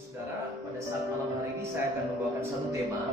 Saudara, pada saat malam hari ini saya akan membawakan satu tema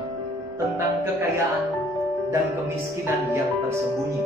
tentang kekayaan dan kemiskinan yang tersembunyi.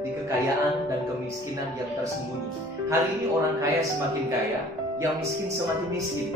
Jadi kekayaan dan kemiskinan yang tersembunyi. Hari ini orang kaya semakin kaya, yang miskin semakin miskin.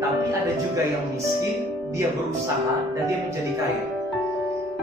Tapi ada juga yang miskin, dia berusaha dan dia menjadi kaya.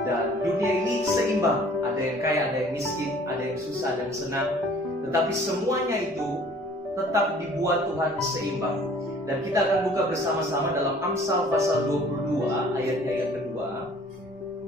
Dan dunia ini seimbang, ada yang kaya, ada yang miskin, ada yang susah, ada yang senang. Tetapi semuanya itu tetap dibuat Tuhan seimbang. Dan kita akan buka bersama-sama dalam Amsal pasal 22 ayatnya yang kedua.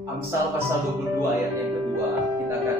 Amsal pasal 22 ayat yang kedua. Kita akan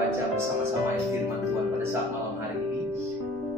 baca bersama-sama ayat firman Tuhan pada saat malam hari ini.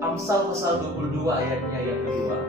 Amsal pasal 22 ayatnya yang kedua.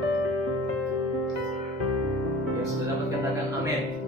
Yang sudah dapat katakan amin.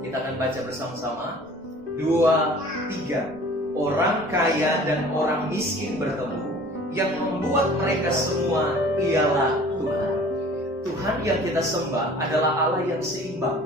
Kita akan baca bersama-sama. 2, 3. Orang kaya dan orang miskin bertemu. Yang membuat mereka semua ialah Tuhan. Tuhan yang kita sembah adalah Allah yang seimbang.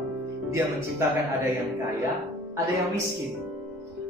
Dia menciptakan ada yang kaya, ada yang miskin.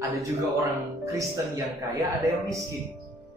Ada juga orang Kristen yang kaya, ada yang miskin.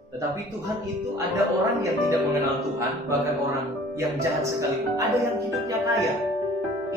Tetapi Tuhan itu ada orang yang tidak mengenal Tuhan, bahkan orang yang jahat sekalipun. Ada yang hidupnya kaya.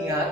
Ingat,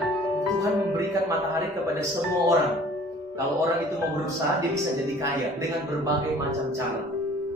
Tuhan memberikan matahari kepada semua orang. Kalau orang itu mau berusaha, dia bisa jadi kaya dengan berbagai macam cara.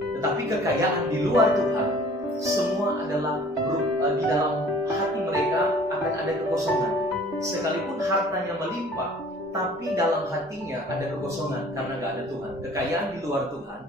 Tetapi kekayaan di luar Tuhan, semua adalah di dalam hati mereka akan ada kekosongan. Sekalipun hartanya melimpah, tapi dalam hatinya ada kekosongan karena gak ada Tuhan. Kekayaan di luar Tuhan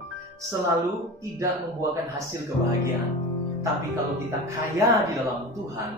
selalu tidak membuahkan hasil kebahagiaan. Tapi kalau kita kaya di dalam Tuhan,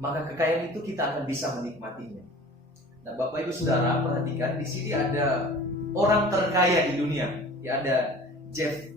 maka kekayaan itu kita akan bisa menikmatinya. Nah, Bapak Ibu Saudara, perhatikan di sini ada orang terkaya di dunia. Ya, ada Jeff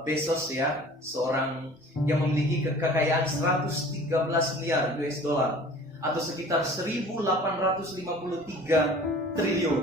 Bezos, ya, seorang yang memiliki kekayaan 113 miliar US dollar atau sekitar 1.853 triliun.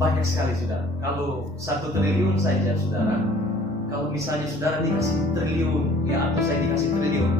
Banyak sekali, Saudara. Kalau 1 triliun saja, Saudara, kalau misalnya Saudara dikasih triliun, ya, atau saya dikasih triliun,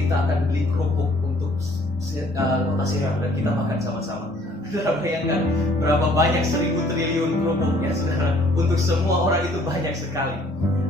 kita akan beli kerupuk untuk kota Serang dan kita makan sama-sama. Saudara bayangkan berapa banyak 1.000 triliun kerupuk, ya, Saudara. Untuk semua orang itu banyak sekali.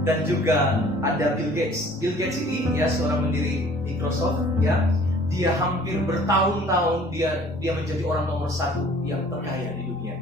Dan juga ada Bill Gates. Bill Gates ini, ya, seorang pendiri Microsoft, ya. Dia hampir bertahun-tahun dia menjadi orang nomor 1 yang terkaya di dunia.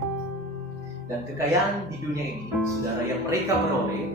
Dan kekayaan di dunia ini, Saudara, yang mereka peroleh,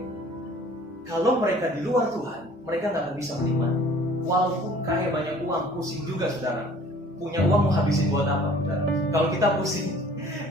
kalau mereka di luar Tuhan, mereka nggak akan bisa menikmati. Walaupun kaya banyak uang, pusing juga, Saudara. Punya uang mau habisin buat apa, Saudara? Kalau kita pusing,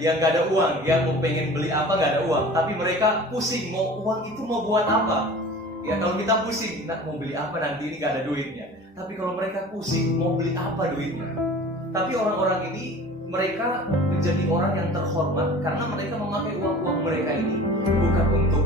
yang nggak ada uang, yang mau pengen beli apa nggak ada uang, tapi mereka pusing mau uang itu mau buat apa. Ya, kalau kita pusing, nah, mau beli apa nanti ini nggak ada duitnya. Tapi kalau mereka pusing mau beli apa duitnya. Tapi orang-orang ini mereka menjadi orang yang terhormat karena mereka memakai uang-uang mereka ini bukan untuk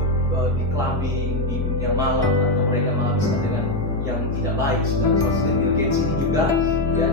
di clubbing, di dunia malam, atau mereka menghabiskan dengan yang tidak baik. Seperti Bill Gates ini juga, ya,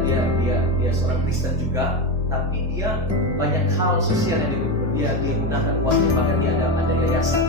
dia seorang Kristen juga. Tapi dia banyak hal sosial yang dia gunakan uangnya, bahkan dia ada yayasan.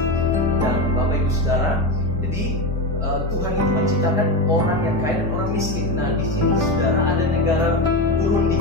Dan Bapak Ibu Saudara, jadi Tuhan itu menciptakan orang yang kaya dan orang miskin. Nah, di sini, Saudara, ada negara Burundi.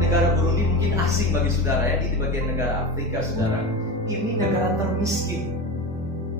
Negara Burundi mungkin asing bagi Saudara, ya, di bagian negara Afrika, Saudara. Ini negara termiskin.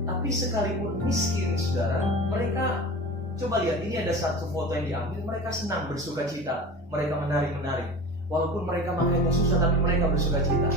Tapi sekalipun miskin, Saudara, mereka, coba lihat, ini ada satu foto yang diambil, mereka senang, bersuka cita, mereka menari-menari. Walaupun mereka makanya susah, tapi mereka bersuka cita.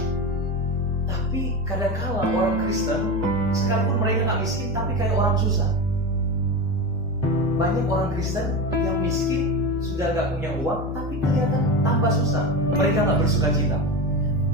Tapi kadang-kala orang Kristen, sekalipun mereka gak miskin, tapi kayak orang susah. Banyak orang Kristen yang miskin, sudah gak punya uang, tapi kelihatan tambah susah. Mereka gak bersuka cita.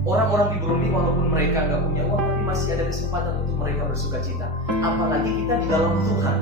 Orang-orang di Burundi, walaupun mereka gak punya uang, tapi masih ada kesempatan untuk mereka bersuka cita. Apalagi kita di dalam Tuhan.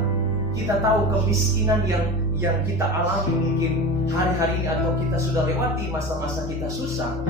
Kita tahu kemiskinan yang kita alami mungkin hari-hari ini, atau kita sudah lewati masa-masa kita susah,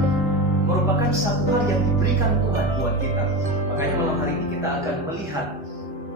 merupakan satu hal yang diberikan Tuhan buat kita. Makanya malam hari ini kita akan melihat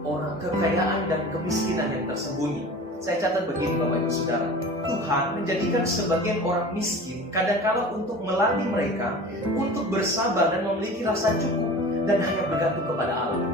orang kekayaan dan kemiskinan yang tersembunyi. Saya catat begini, Bapak Ibu Saudara, Tuhan menjadikan sebagian orang miskin kadang-kala untuk melatih mereka untuk bersabar dan memiliki rasa cukup dan hanya bergantung kepada Allah.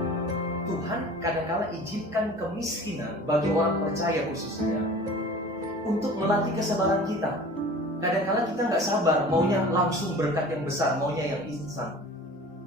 Tuhan kadang-kala izinkan kemiskinan bagi orang percaya khususnya untuk melatih kesabaran kita. Kadang-kala kita nggak sabar, maunya langsung berkat yang besar, maunya yang instan.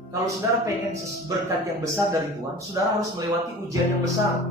Kalau Saudara pengen berkat yang besar dari Tuhan, Saudara harus melewati ujian yang besar.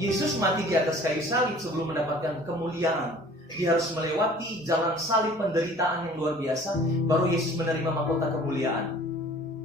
Yesus mati di atas kayu salib sebelum mendapatkan kemuliaan. dia harus melewati jalan salib penderitaan yang luar biasa, baru Yesus menerima mahkota kemuliaan.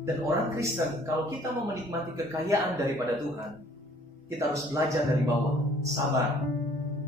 Dan orang Kristen, kalau kita mau menikmati kekayaan daripada Tuhan, kita harus belajar dari bawah. Sabar.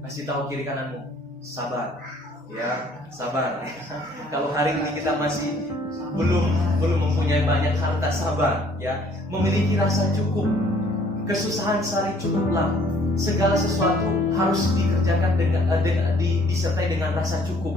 Kasih tahu kiri kananmu, sabar. Ya, sabar. Kalau hari ini kita masih belum mempunyai banyak harta, sabar. Ya, memiliki rasa cukup. Kesusahan sehari cukuplah. Segala sesuatu harus dikerjakan disertai dengan rasa cukup.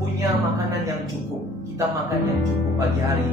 Punya makanan yang cukup. Kita makan yang cukup pagi hari.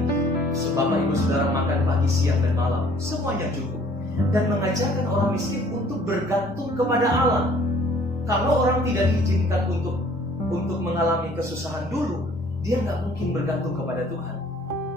Bapak Ibu Saudara makan pagi, siang, dan malam. Semuanya cukup. Dan mengajarkan orang miskin untuk bergantung kepada Allah. Kalau orang tidak diizinkan untuk mengalami kesusahan dulu, dia nggak mungkin bergantung kepada Tuhan.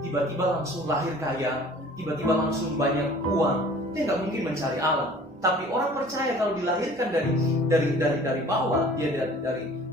Tiba-tiba langsung lahir kaya, tiba-tiba langsung banyak uang, dia nggak mungkin mencari Allah. Tapi orang percaya kalau dilahirkan dari bawah, dia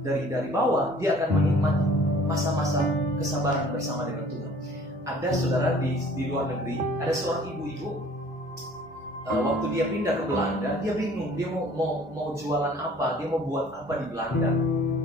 dari bawah, dia akan menikmati masa-masa kesabaran bersama dengan Tuhan. Ada saudara di luar negeri, ada seorang ibu-ibu, waktu dia pindah ke Belanda, dia bingung, dia mau jualan apa, dia mau buat apa di Belanda.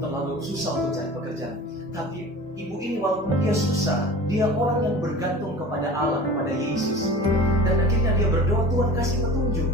Terlalu susah untuk cari pekerjaan. Tapi ibu ini walaupun dia susah, dia orang yang bergantung kepada Allah, kepada Yesus. Dan akhirnya dia berdoa, Tuhan kasih petunjuk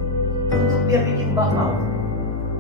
untuk dia bikin bakpao.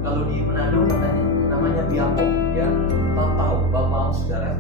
Kalau di Manado katanya namanya biapong, ya, bakpao saudara.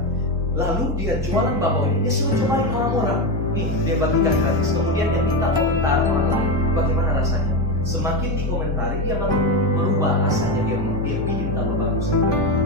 Lalu dia jualan bakpao ini, dia suruh cobain orang-orang. Nih, dia bagikan gratis. Kemudian dia minta komentar orang lain, bagaimana rasanya. Semakin dikomentari, dia makin merubah rasanya, dia bikin tambah bagus.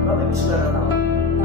Bapak Ibu Saudara tahu,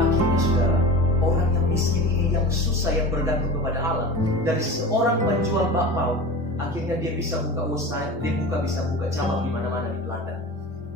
akhirnya saudara, orang yang miskin ini, yang susah, yang bergantung kepada Allah, dari seorang penjual bakpao, akhirnya dia bisa buka usaha, dia bisa buka cabang di mana-mana di Belanda,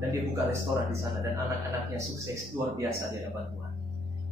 dan dia buka restoran di sana, dan anak-anaknya sukses luar biasa di hadapan Tuhan.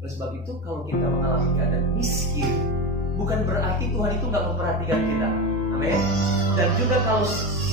Oleh sebab itu, kalau kita mengalami keadaan miskin, bukan berarti Tuhan itu nggak memperhatikan kita. Amin. Dan juga kalau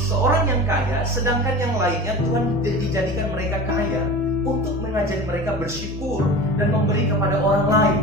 seorang yang kaya, sedangkan yang lainnya Tuhan dijadikan mereka kaya untuk mengajari mereka bersyukur dan memberi kepada orang lain.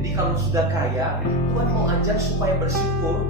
Jadi kalau sudah kaya, Tuhan mau ajar supaya bersyukur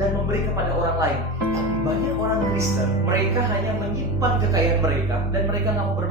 dan memberi kepada orang lain. Tapi banyak orang Kristen, mereka hanya menyimpan kekayaan mereka dan mereka nggak mau